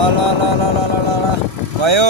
ल ल ल ल ल ल भयो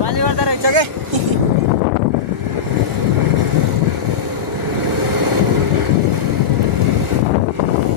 पानी गर्दा रहेछ के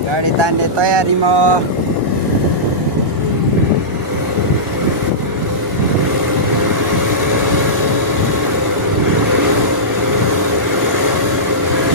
गाडी तान्ने तयारीमा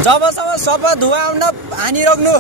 जबसम्म सबै धुवा आउन हानिराख्नु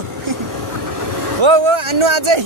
हो हान्नु अझै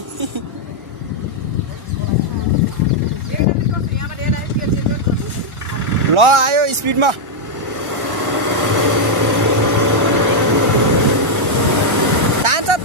ल आयो स्पिडमा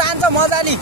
तान्छ मजाले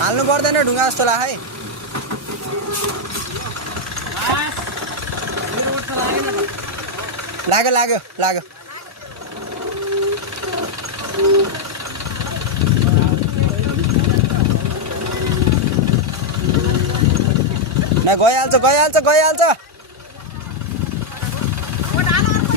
हाल्नु पर्दैन ढुङ्गा जस्तो लाग्यो है लाग्यो न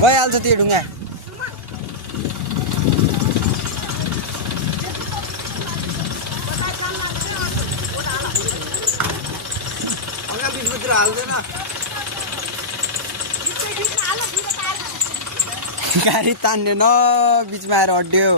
गइहाल्छ त्यो ढुङ्गा गाडी तान्ने न बिचमा आएर अड्ड्यो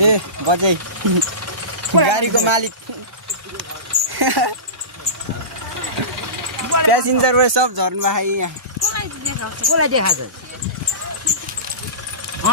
ए बजै गाडीको मालिक प्यासेन्जर सब झर्नु भयो यहाँ कसलाई देखाएको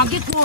के को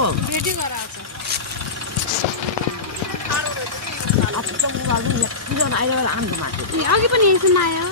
अघि पनि एकछिन आयो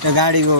त्यो गाडीको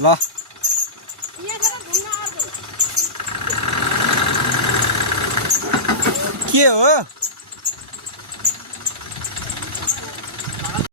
ल के हो